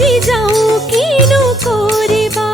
মৰি যাওঁ কিনো কৰিবা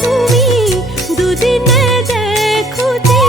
তুমি দুদিনে দেখোঁতে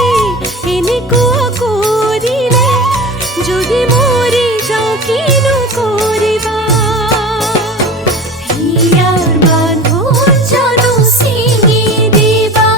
এনেকুৱা কৰিলে যদি মৰি যাওঁ কিনো কৰিবা হিয়াৰ বান্ধোন জানো ছিঙি দিবা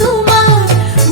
তোমাৰ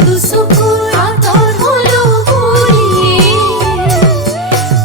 দুচকুৰ আঁতৰ হলো বুলি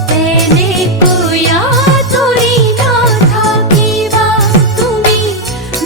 তেনেকৈ আঁতৰি নাথাকিবা তুমি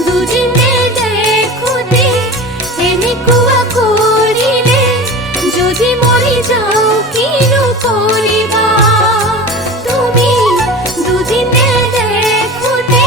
দুদিনে দেখোঁতে এনেকুৱা কৰিলে যদি মৰি যাওঁ কিনো কৰিবা তুমি দুদিনে দেখোঁতে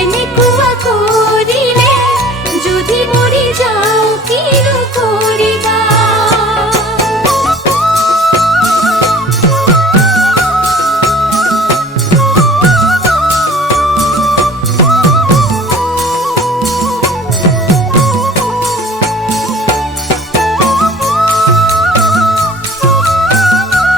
এনেকুৱা কৰিলে যদি মৰি যাওঁ কিনো কৰিবা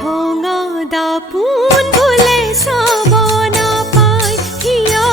ভঙা দাপোন বোলে চাব নাপায় হিয়া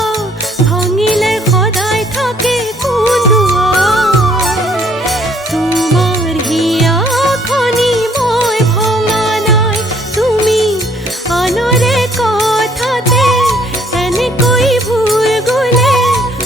ভাঙিলে সদায় থাকে কোন দুৱাৰ তোমাৰ হিয়াখনি মই ভঙা নাই তুমি আনৰে কথাতে এনেকৈ ভুল গ'লে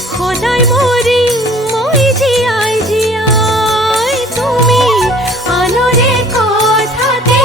সদায় মৰিম মই জীয়াই জীয়াই তুমি আনৰে কথাতে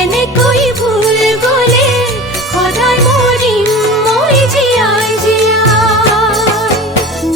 এনেকৈ ভুল গ'লে সদায় মৰিম মই জীয়াই জীয়াই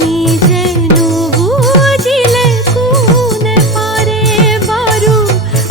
নিজে নুবুজিলে কোনে পাৰে বাৰু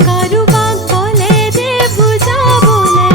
কাৰোবাক ক'লে যে বুজাবলে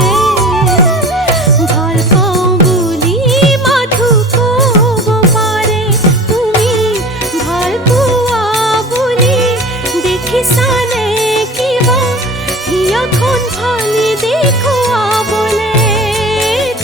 ভাল পাওঁ বুলি মাথো ক'ব পাৰে তুমি ভাল পোৱা বুলি দেখিছানে কিবা হিয়াখন ফালি দেখুৱাবলে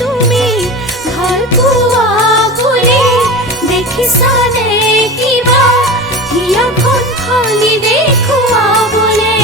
তুমি ভাল পোৱা বুলি দেখিছানে কিবা হিয়াখন ফালি দেখুৱাবলে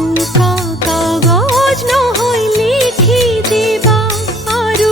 উকা কাগজ নহয় লিখি দিবা আৰু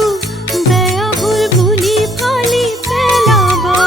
বেয়া ভুল বুলি ফালি পেলাবা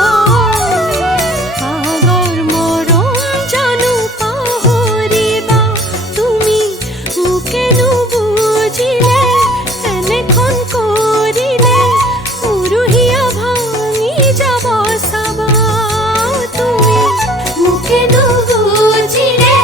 আগৰ মৰম জানো পাহৰিবা তুমি মোকে নুবুজিলে এনেখন কৰিলে উৰুহিয়া ভাঙি যাব চাবা তুমি মোকে নুবুজিলে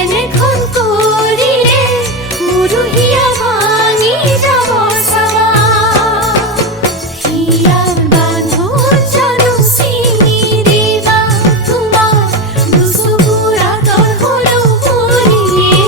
এনেখন কৰিলে উৰুহিয়া ভাঙি যাব চাবা হিয়াৰ বান্ধোন জানো ছিঙি দিবা তোমাৰ দুচকুৰ আঁতৰ হলো বুলি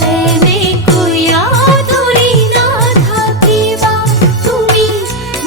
তেনেকৈ আঁতৰি নাথাকিবা তুমি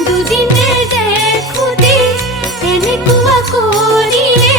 দুদিনে দেখোঁতে এনেকুৱা কৰিলে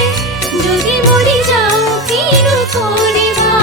যদি মৰি যাওঁ কিনো কৰিবা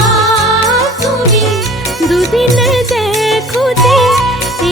তুমি দুদিনে দেখোঁতে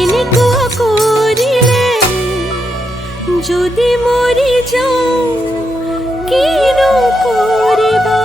এনেকুৱা কৰিলে যদি মৰি যাওঁ কিনো কৰিবা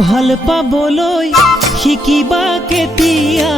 ভাল পাবলৈ শিকিবা কেতিয়া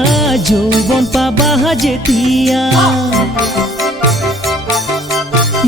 যৌৱন পাবা যেতিয়া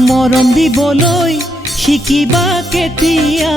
মৰম দিবলৈ শিকিবা কেতিয়া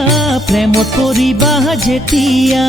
প্ৰেমত পৰিবা যেতিয়া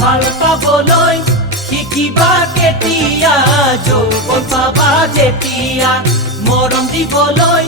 ভাল পাবলৈ শিকিবা কেতিয়া যৌৱন পাবা যেতিয়া মৰম দিবলৈ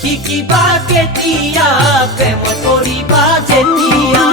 শিকিবা কেতিয়া প্ৰেমত পৰিবা যেতিয়া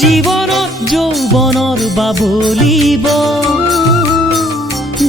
জীৱনত যৌৱনৰ বাবলিব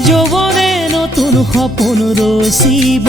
যৌৱনে নতুন সপোন ৰচিব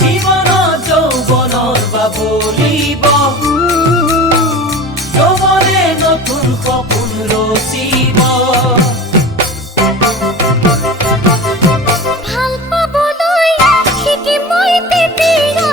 জীৱনত যৌৱনৰ বাবলিব যৌৱনে নতুন সপোন ৰচিব ভাল পাবলৈ শিকিম মই তেতিয়া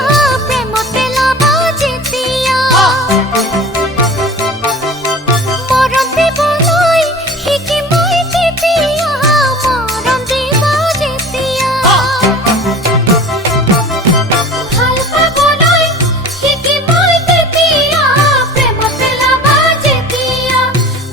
প্ৰেমত পেলাব যেতিয়া মৰম দিবলৈ শিকিম মই তেতিয়া মৰম দিব যেতিয়া ভাল পাবলৈ শিকিম মই তেতিয়া প্ৰেমত পেলাব যেতিয়া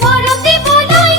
মৰম দিবলৈ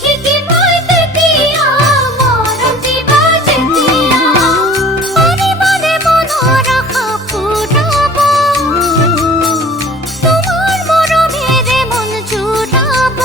শিকিম মই তেতিয়া মৰম দিব যেতিয়া পৰিমাণে মনৰ আশা পূৰাব তোমাৰ মৰমেৰে মন জোৰাব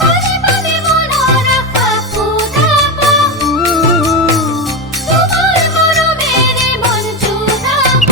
পৰিমাণে মনৰ আশা পূৰাব তোমাৰ মৰমেৰে মন জোৰাব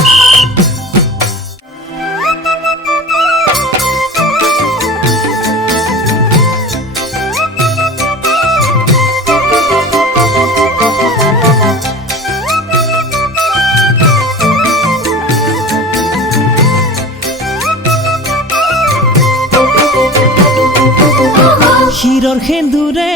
শিৰৰ সেন্দুৰে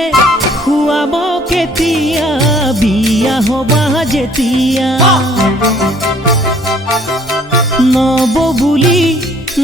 খুৱাব কেতিয়া বিয়া হবা যেতিয়া নব বুলি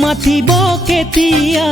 মাতিব কেতিয়া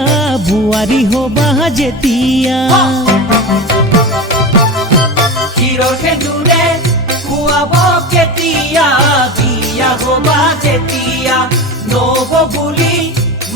বোৱাৰী হবা যেতিয়া শিৰৰ সেন্দুৰে খুৱাব কেতিয়া বিয়া হবা যেতিয়া নব বুলি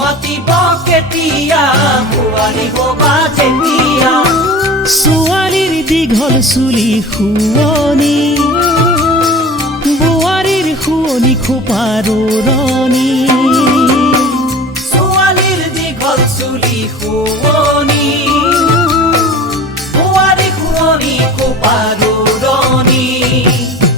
মাতিব কেতিয়া বোৱাৰী হবা যেতিয়া ছোৱালীৰ দীঘল চুলি শুৱনি বোৱাৰীৰ শুৱনি খোপাৰো ৰণি ছোৱালীৰ দীঘল চুলি শুৱনি বোৱাৰী শুৱনি খোপাৰো ৰণি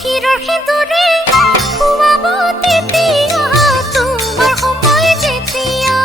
শিৰৰ সেন্দুৰে খুৱাব তেতিয়া তোমাৰ সময় যেতিয়া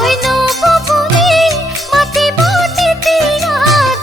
ঐ নব বুলি মাতিব তেতিয়া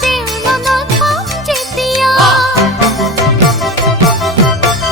দেউলনত পাম যেতিয়া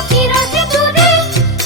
শিৰৰ সেন্দুৰে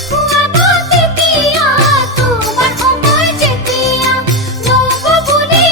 খুৱাব তেতিয়া তোমাৰ সময় যেতিয়া নব বুলি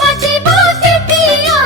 মাতিব তেতিয়া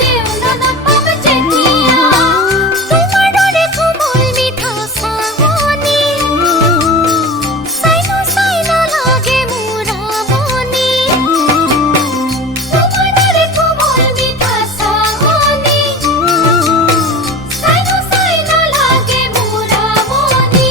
দেউলনত পাম যেতিয়া তোমাৰ দৰে কোমল মিঠা চাৱনি চাই নালাগে মোৰ আমনি তোমাৰ দৰে কোমল মিঠা চাৱনি চাই নালাগে মোৰ আমনি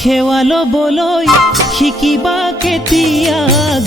সেৱা ল'বলৈ শিকিবা কেতিয়া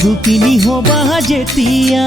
গোপিনী হবা যেতিয়া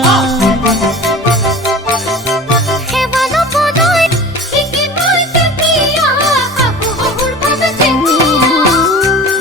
সেৱা ল'বলৈ শিকিম মই তেতিয়া শাহু শহুৰ পাম যেতিয়া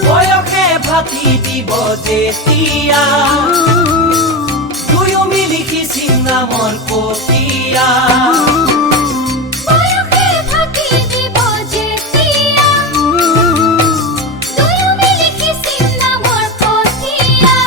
বয়সে ভাতি দিব যেতিয়া দুয়ো মিলি সিঁচিম নামৰ কঠীয়া বয়সে ভাতি দিব যেতিয়া দুয়ো মিলি সিঁচিম নামৰ কঠীয়া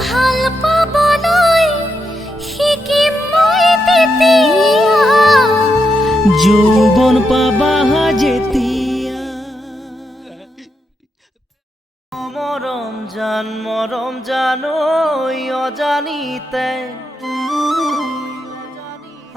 ভাল পাবলৈ শিকিম মই তেতিয়া যৌৱন পাবা যেতিয়া মৰম জানৈ অজানিতে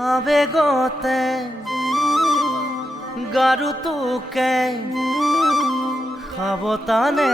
আবেগতে গাৰু তোকে সাৱতানে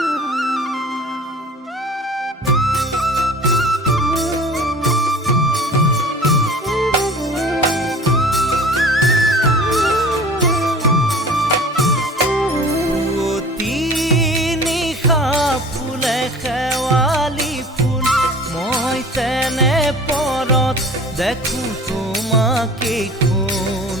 দেখো তোমাকে খুন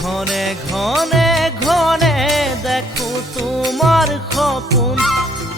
ঘনে ঘনে ঘনে দেখো তোমাৰ সপোন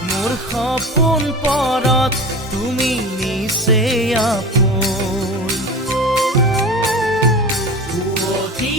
মোৰ সপোন সপোন পৰত তুমি নিচে আপোন পুৱতি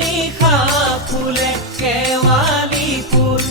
নিশা ফুলে শেৱালি ফুল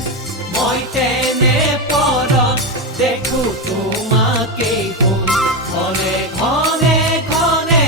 মই তেনে পৰত দেখো তোমাকেই সোণ ঘনে ঘনে ঘনে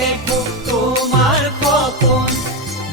দেখো তোমাৰ সপোন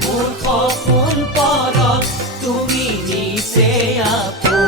মোৰ সপোন পৰত তুমি নিচে আপোন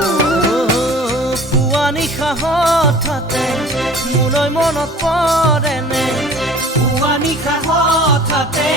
পুৱা নিশা হঠাতে মোলৈ মনত পৰেনে পুৱা নিশা হঠাতে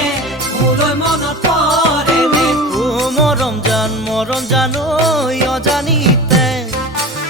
মোলৈ মনত পৰেনে ও মৰম জান ঐ অজানিতে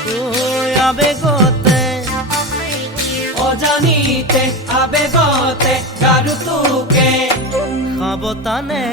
ঐ আবেগতে অজানিতে আবেগতে গাৰু তোকে সাৱতানে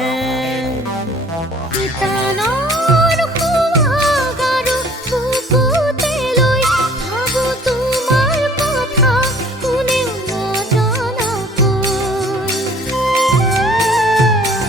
গীতানৰ সুৱাগাৰু বুকুতে লৈ ভাবো তোমাৰ কথা কোনেও নজনাকৈ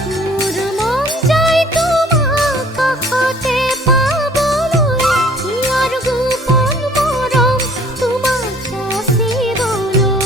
মোৰ মন যায় তোমাক কাষতে পাবলৈ ইয়াৰ গোপন মৰম তোমাক যাচিবলৈ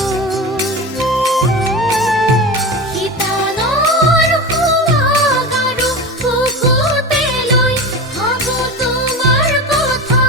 গীতানৰ সুৱাগাৰু বুকুতে লৈ ভাবো তোমাৰ কথা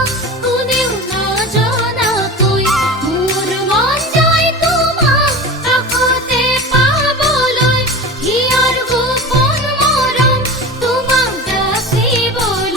কোনেও নজনাকৈ মোৰ মন যায় তোমাক কাষতে পাবলৈ হিয়াৰ গোপন মৰম তোমাক যাচিবলৈ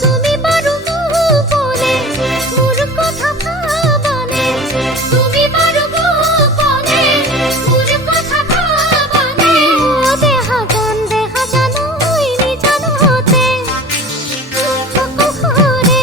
তুমি বাৰু গোপনে মোৰ কথা ভাবানে তুমি বাৰু গোপনে মোৰ কথা ভাবানে দেহা জানৈ নিজানতে আকাশৰে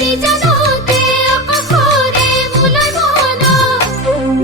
নিজানতে আকাশৰে মোলৈ মন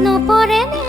নপৰেনে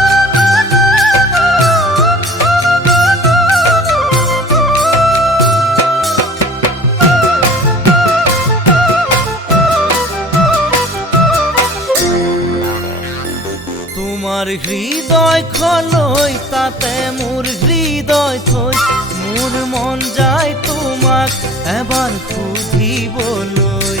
তোমাৰ হৃদয়খনলৈ তাতে মোৰ হৃদয় থৈ মোৰ মন যায় তোমাক এবাৰ সুধিবলৈ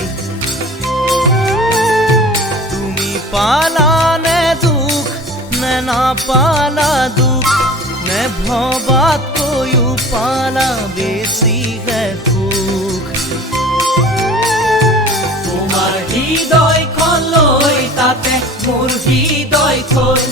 তুমি পালানে দুখ নে নাপালা দুখ নে ভবাতকৈও পালা বেছিহে সুখ তোমাৰ হৃদয়খন লৈ তাতে মোৰ হৃদয় থৈ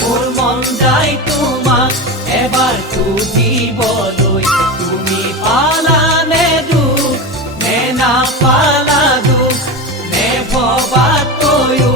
মোৰ মন যায় তোমাক এবাৰ সুধিবলৈ তুমি পালানে দুখ নে নাপালা দুখ নে ভবাতকৈও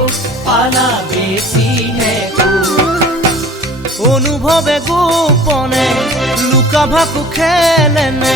পালা বেছিহে সুখ অনুভৱে গোপনে লুকা ভাকু খেলেনে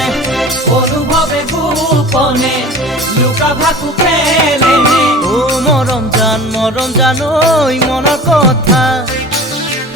অনুভৱে গোপনে লুকা ভাকু খেলেনে ও মৰম জান ঐ মনৰ কথা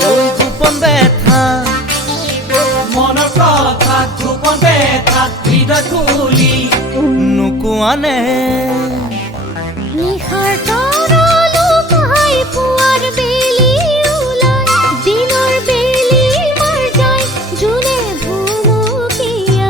ঐ গোপন বেথা মনৰ কথা গোপন বেথা হৃদয় তুলি নোকোৱানে নিশাৰ তৰা লুকাই পুৱাৰ বেলি ওলাই দিনৰ বেলি মাৰ যায় জোনে ভুমুকিয়াই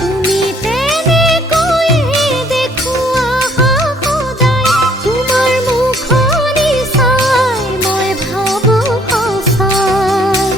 তুমি তেনেকৈয়ে দেখো আহা সদায় তোমাৰ মুখনি চাই মই ভাবো সঁচাই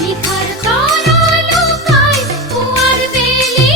নিশাৰ তৰা লুকাই পুৱাৰ বেলি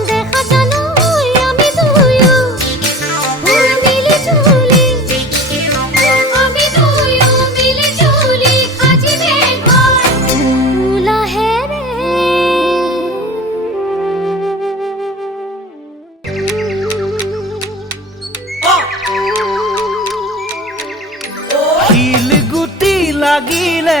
লাগিলে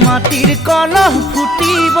মাটিৰ কলহ ফুটিব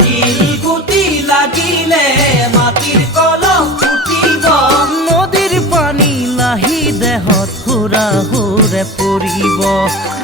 শিলগুটি লাগিলে মাটিৰ কলহ ফুটিব নদীৰ পানী লাহি দেহত হুৰা হুৰে পৰিব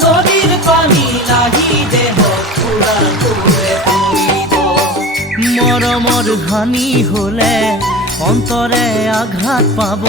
নদীৰ পানী লাগি দেহত পুৰা পুৰে পৰিব মৰমৰ হানি হলে অন্তৰে আঘাত পাব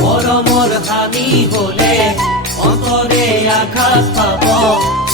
মৰমৰ হানি হলে অন্তৰে আঘাত পাব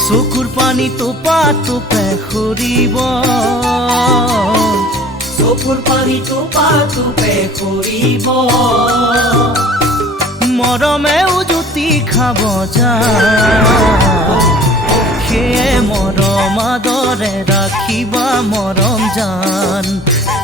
চকুৰ পানী টোপা টোপে সৰিব চকুৰ পানী টোপা টোপে সৰিব মৰমে উজুতি খাব যায় সেয়ে মৰম আদৰে ৰাখিবা মৰম জান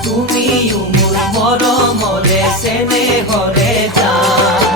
তুমিও মোৰ মৰমৰে চেনেহৰে যান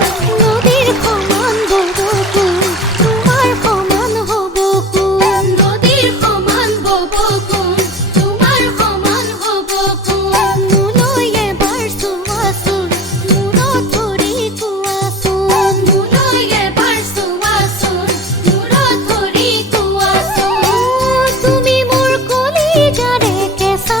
নদীৰ সমান বব কোন তোমাৰ সমান হ'ব কোন নদীৰ সমান বব কোন তোমাৰ সমান হ'ব কোন মোলৈ এবাৰ চোৱাচোন মূৰত ধৰি কোৱাচোন মোলৈ এবাৰ চোৱাচোন মূৰত ধৰি কোৱাচোন তুমি মোৰ কলিজাৰে কেঁচা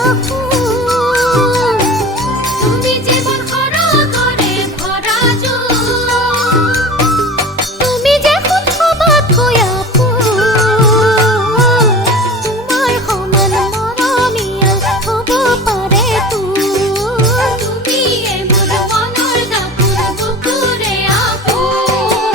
ফুল তুমি জীৱন সৰগৰে ভৰা জোল তুমি যে সোণ সবাতকৈ আপোন তোমাৰ সমান মৰমীয়াল হ'ব পাৰে তোৰ তুমিয়ে মোৰ মনৰ দাপোন বুকুৰে আপোন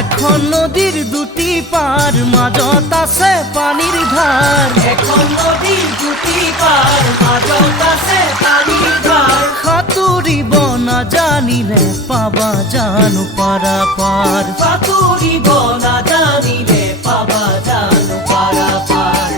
এখন নদীৰ দুটি পাৰ মাজত আছে পানীৰ ধাৰ এখন নদীৰ দুটি পাৰ মাজত আছে পানীৰ ধাৰ সাঁতুৰিব নাজানিলে পাবা জানো পাৰা পাৰ সাঁতুৰিব নাজানিলে পাবা জানো পাৰা পাৰ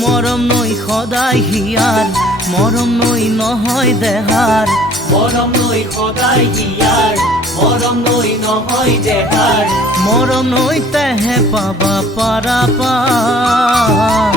মৰম নৈ সদায় হিয়াৰ মৰম নৈ নহয় দেহাৰ মৰম নৈ সদায় হিয়াৰ মৰম নৈ নহয় দেহাৰ মৰম নৈতেহে পাবা পাৰা পাৰ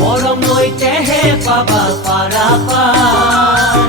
মৰম নৈতেহে পাবা পাৰা পাৰ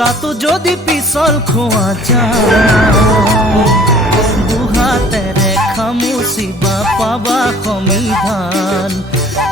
তাতো যদি পিছল খোৱা যায় দুহাতেৰে খামুচিবা পাবা সমিধান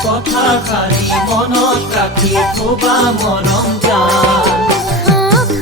কথাষাৰি মনত ৰাখি থবা মৰম জান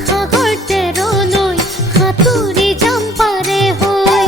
সাগৰ তেৰ নৈ সাঁতুৰি যাম পাৰে হৈ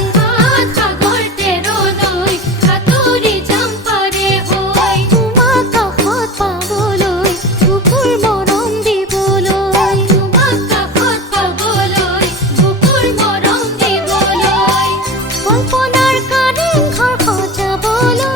সাগৰ তেৰ নৈ সাঁতুৰি যাম পাৰে হৈ তোমাক কাষত পাবলৈ বুকুৰ মৰম দিবলৈ তোমাক কাষত পাবলৈ বুকুৰ মৰম দিবলৈ কল্পনাৰ কাৰেং ঘৰ সজাবলৈ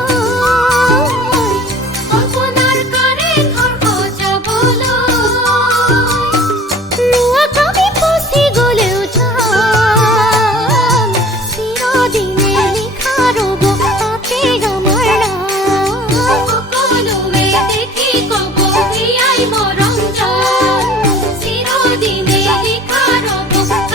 কল্পনাৰ কাৰেং ঘৰ সজাবলৈ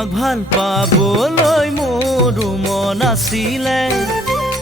তোমাক ভাল পাবলৈ মোৰো মন আছিলে,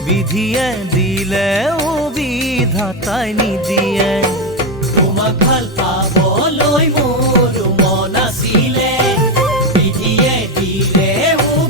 বিধিয়ে দিলে বিধাতাই নিদিয়ে। তোমাক ভাল পাবলৈ মোৰো মন আছিলে, বিধিয়ে দিলে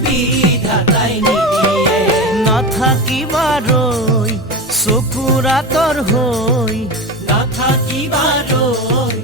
বিধাতাই নিদিয়ে। নাথাকিবাৰৈ চকুৰ আঁতৰ হৈ, নাথাকিবাৰৈ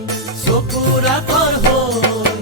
চকুৰ আঁতৰ হৈ,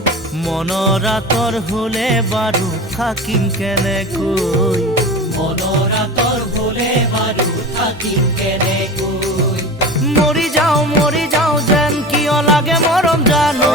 মনৰ আঁতৰ হলে বাৰু থাকিম কেনেকৈ, মনৰ আঁতৰ হলে বাৰু থাকিম কেনেকৈ। মৰি যাওঁ যেন কিয় লাগে মৰম জানো,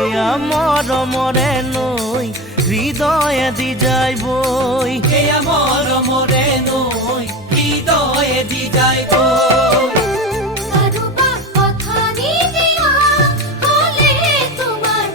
এয়া মৰমৰে নৈ হৃদয়ে দি যায় বৈ, এয়া মৰমৰে নৈ হৃদয়ে দি যায় বৈ। কাৰোবাক কথা নিদিয়া হ'লে তোমাৰ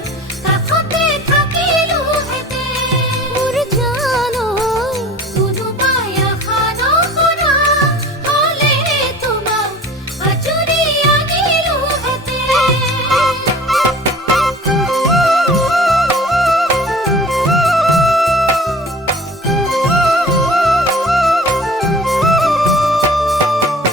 কাষতে থাকিলোহেঁতেন। মোৰ জানৈ কোনোবাই আশা নকৰা হ'লে তোমাক আঁচুৰি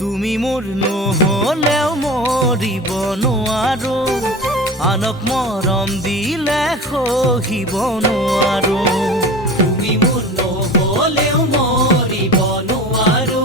তুমি মোৰ নহলেও মৰিব নোৱাৰো, আনক মৰম দিলে সহিব নোৱাৰো। তুমি মোৰ নহলেও মৰিব নোৱাৰো,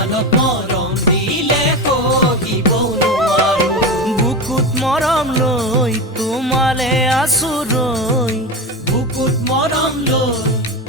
আনক মৰম দিলে সহিব নোৱাৰো। বুকুত মৰম লৈ তোমালে আছো ৰৈ, বুকুত মৰম লৈ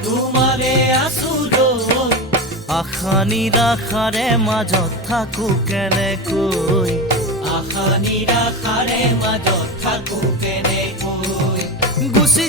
তোমালে আছো ৰৈ, আশা নিৰাশাৰে মাজত থাকো কেনেকৈ, আশা নিৰাশাৰে মাজত থাকো কেনেকৈ। গুচি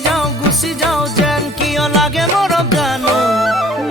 যাওঁ যেন কিয় লাগে মৰম জানো,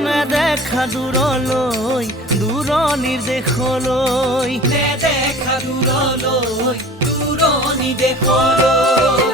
নেদেখা দূৰলৈ দূৰণিৰ দেশলৈ, নেদেখা দূৰলৈ দূৰণি দেশলৈ।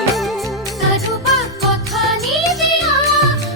কাৰোবাক কথা নিদিয়া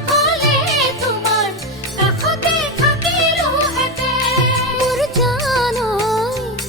হ'লে তোমাৰ কাষতে থাকিলোহেঁতেন। মোৰ জানৈ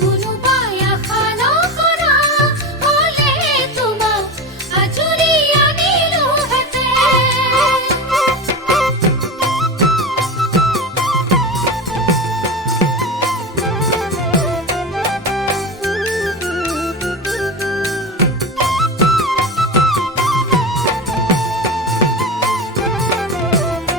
কোনোবাই আশা নকৰা হ'লে তোমাক আঁচুৰি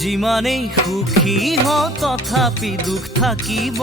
যিমানেই সুখী হওঁ তথাপি দুখ থাকিব,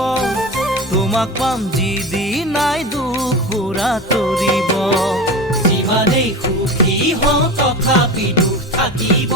তোমাক পাম যিদিনাই দুখবোৰ আঁতৰিব। যিমানেই সুখী হওঁ তথাপি দুখ থাকিব,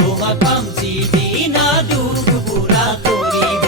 তোমাক পাম যিদিনা দুখবোৰ আঁতৰিব।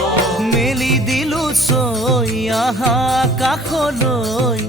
মেলি দিলো চৈ আহা কাষলৈ,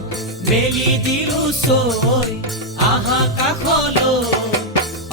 মেলি দিলো চৈ আহা কাষলৈ,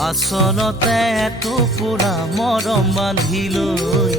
আচলতে এটুকুৰা মৰম বান্ধিলৈ,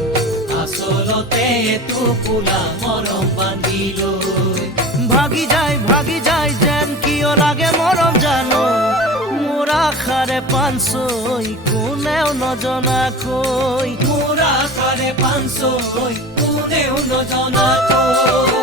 আচলতে এটুকুৰা মৰম বান্ধিলৈ। ভাগি যায় যেন কিয় লাগে মৰম জানো, মোৰ আশাৰে পানচৈ কোনেও নজনাকৈ, মোৰ আশাৰে পানচৈ কোনেও নজনাকৈ।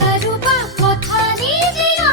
কাৰোবাক কথা নিদিয়া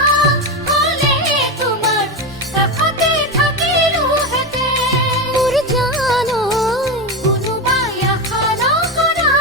হ'লে তোমাৰ কাষতে থাকিলোহেঁতেন। মোৰ জানৈ কোনোবাই আশা নকৰা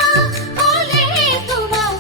হ'লে তোমাক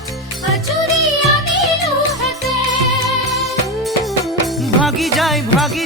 আঁচুৰি আনিলোহেঁতেন। ভাগি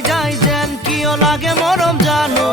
যায় যেন কিয় লাগে মৰম জানো,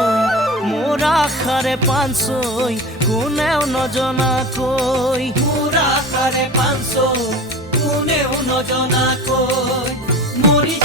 মোৰ আশাৰে পানচৈ কোনেও নজনাকৈ, মোৰ আশাৰে পানচৈ কোনেও নজনাকৈ। মৰি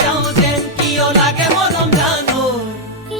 যাওঁ যেন কিয় লাগে মৰম জানো,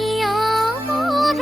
ইয়া মোৰ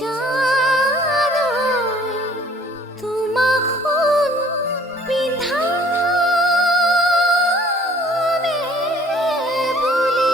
জানৈ তোমাক সোণ পিন্ধামে বুলি।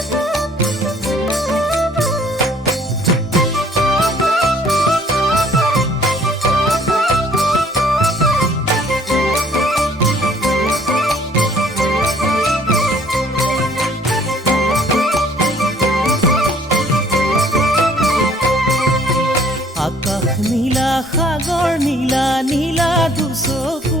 আকাশ নীলা সাগৰ নীলা নীলা দুচকু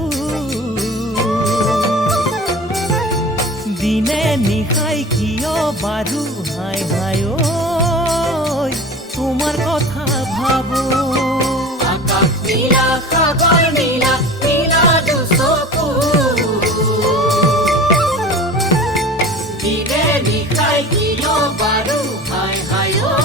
দিনে নিশাই কিয় বাৰু হাই হাই ঐ তোমাৰ কথা ভাবো। আকাশ নীলা সাগৰ নীলা নীলা দুচকু দিনে নিশাই কিয় বাৰু হাই হাই ঐ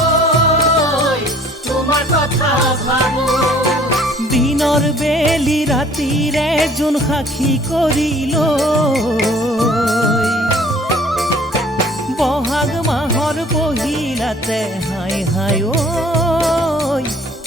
তোমাৰ কথা ভাবো। দিনৰ বেলি ৰাতিৰে যোন সাক্ষী কৰিলৈ বহাগ মাহৰ পহিলাতে হাই হাই ঐ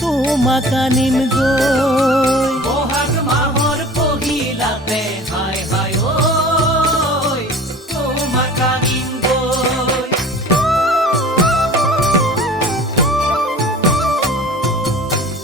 তোমাক আনিম গৈ। বহাগ মাহৰ পহিলাতে হাই হাই ঐ তোমাক আনিম গৈ।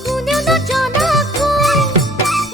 কোনেও নজনাকৈ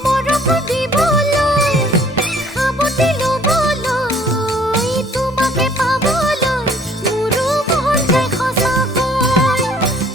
মৰম দিবলৈ সাৱটি ল'বলৈ তোমাকে পাবলৈ মোৰো মন যায় সঁচাকৈ।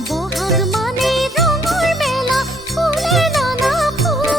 বহাগ মানে ৰঙৰ মেলা ফুলে নানা ফুল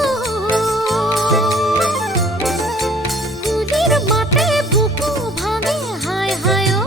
কুলিৰ মাতে বুকু ভাঙে হাই হাই ঐ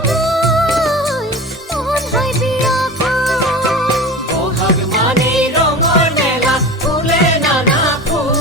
মন হয় বিয়াখন। বহাগ মানে ৰঙৰ মেলা ফুলে নানা ফুল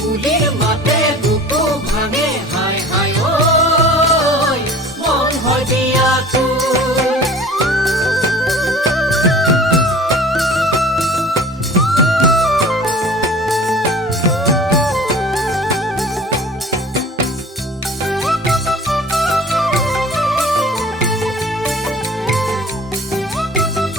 কুলিৰ মাতে বুকু ভাঙে হাই হাই ঐ মন হয় বিয়াকুল।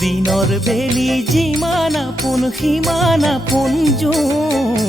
দিনৰ বেলি যিমান আপোন সিমান আপোন জোন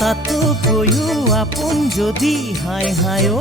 তাতোকৈও আপোন যদি হাই হাই ঐ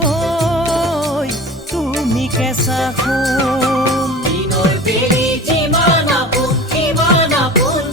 তুমি কেঁচা সোণ। দিনৰ বেলি যিমান আপোন সিমান আপোন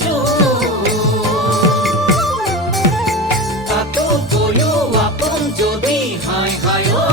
তাতোকৈও আপোন যদি হাই হাই ঐ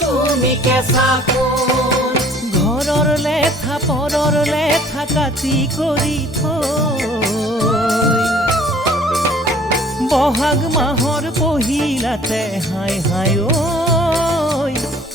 তুমি কেঁচা সোণ। ঘৰৰ লেঠা পৰৰ লেঠা কাটি কৰি থৈ বহাগ মাহৰ পহিলাতে হাই হাই ঐ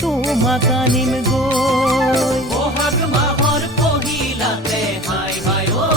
তোমাক আনিম গৈ। বহাগ মাহৰ পহিলাতে হাই হাই ঐ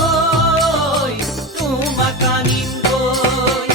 তোমাক আনিম গৈ।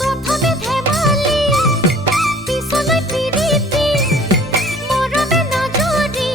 প্ৰথমে ধেমালি পিছলৈ প্ৰীতি মৰমে নজৰি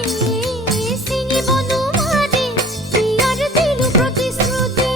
ছিঙিব নোৱাৰি বিয়াৰ দিলো প্ৰতিশ্ৰুতি।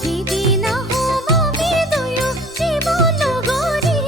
যিদিনা হ'ম আমি দুয়ো জীৱন লগৰী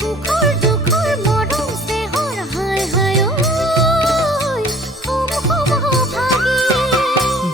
সুখৰ দুখৰ মৰম স্নেহৰ হাই হাই ঐ হ'ম ভাগী।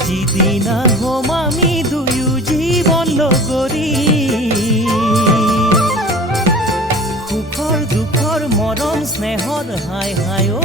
যিদিনা হ'ম আমি দুয়ো জীৱন লগৰী সুখৰ দুখৰ মৰম স্নেহৰ হাই হাই ঐ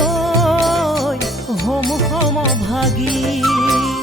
হ'ম সমভাগী।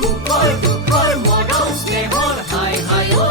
সুখৰ দুখৰ মৰম স্নেহৰ হাই হাই ঐ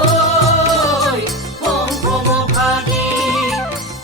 হম সমভাগী।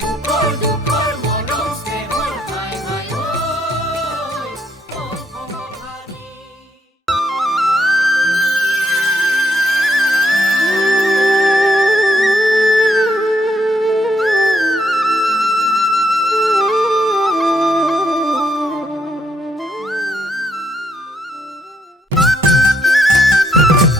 সুখৰ দুখৰ মৰম স্নেহৰ হাই হাই ঐ হম সমভাগী।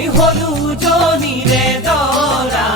মই হলো উজনিৰে দৰা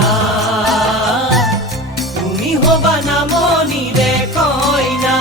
তুমি হবা নামনিৰে কইনা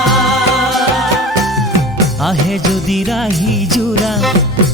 আহে যদি ৰাহি জোৰা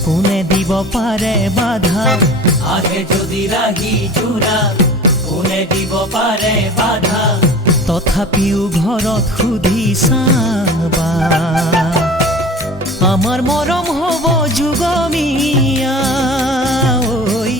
কোনে দিব পাৰে বাধা আহে যদি ৰাহি জোৰা কোনে দিব পাৰে বাধা তথাপিও ঘৰত সুধি চাবা আমাৰ মৰম হ'ব যুগমীয়া ঐ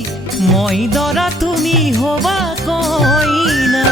মই দৰা তুমি হবা কইনা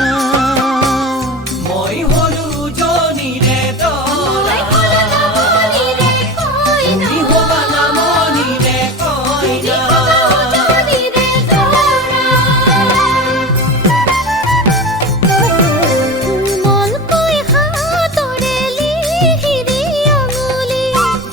মই হলো উজনিৰে দৰা তুমি হবা নামনিৰে কইনা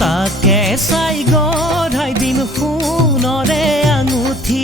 তাকে চাই গঢ়াই দিম সোণৰে আঙুঠি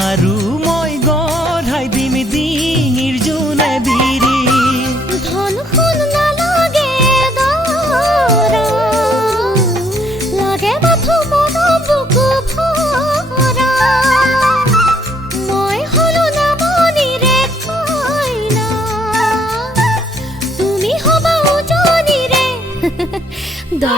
আৰু মই গঢ়াই দিম ডিঙিৰ জোনে বিৰি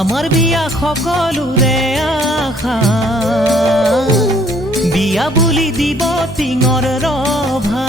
আমাৰ বিয়া সকলোৰে আশা বিয়া বুলি দিব টিঙৰ ৰভা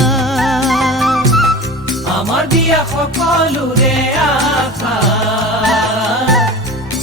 আমাৰ বিয়া সকলোৰে আশা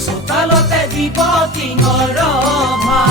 চোতালতে দিব টিঙৰ ৰভা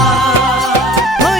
ঐ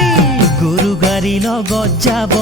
গৰু গাড়ী লগত যাব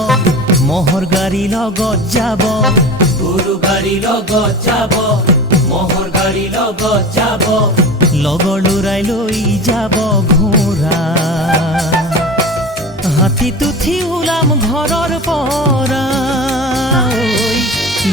মহৰ গাড়ী লগত যাব গৰু গাড়ী লগত যাব মহৰ গাড়ী লগত যাব লগৰ লৰাই লৈ যাব ঘোঁৰা হাতীত উঠি ওলাম ঘৰৰ পৰা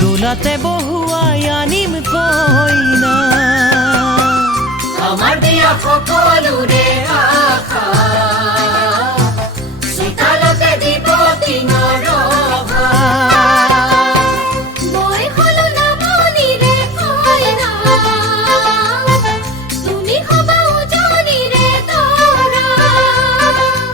দোলাতে বহুৱাই আনিম কইনা আমাৰ বিয়া সকলোৰে আশা চোতালতে দিব টিঙৰ ৰভা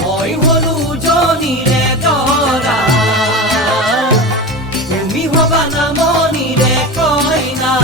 মই হলো উজনিৰে দৰা তুমি হবা নামনিৰে কইনা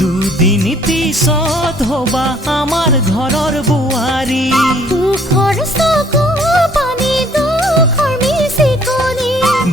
দুদিন পিছত হবা আমাৰ ঘৰৰ বোৱাৰী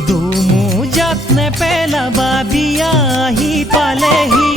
দুমোজাত নেপেলাবা বিয়া আহি পালেহি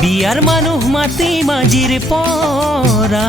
বিয়াৰ মানুহ মাতি মাজিৰ পৰা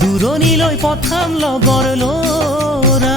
দূৰণিলৈ পঠাম লগৰ ল'ৰা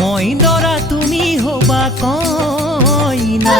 মই দৰা তুমি হবা কইনা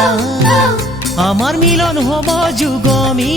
আমাৰ মিলন হ'ব যুগমী